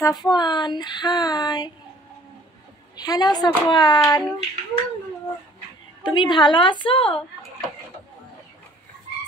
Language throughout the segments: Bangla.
সাফওয়ান, হাই। হ্যালো সাফওয়ান, তুমি ভালো আছো?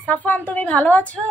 সাফওয়ান তুমি ভালো আছো?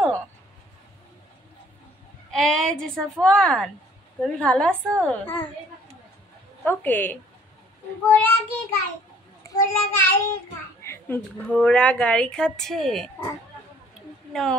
এই যে সাফওয়ান, তুমি ভালো আছো? ওকে। ঘোড়া গাড়ি খাচ্ছে? নো,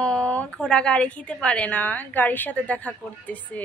ঘোড়া গাড়ি খেতে পারে না, গাড়ির সাথে দেখা করতেছে।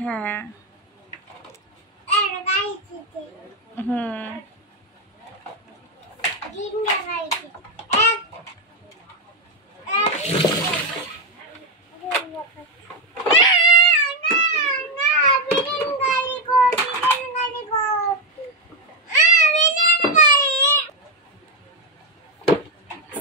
হ্যাঁ, হুম,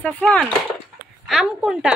সাফওয়ান, আম কোনটা?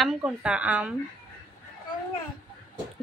আম কোনটা? আম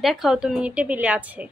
দেখাও, তুমি টেবিলে আছে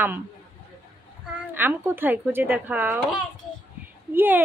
আম। আম কোথায় খুঁজে দেখাও। ইয়ে,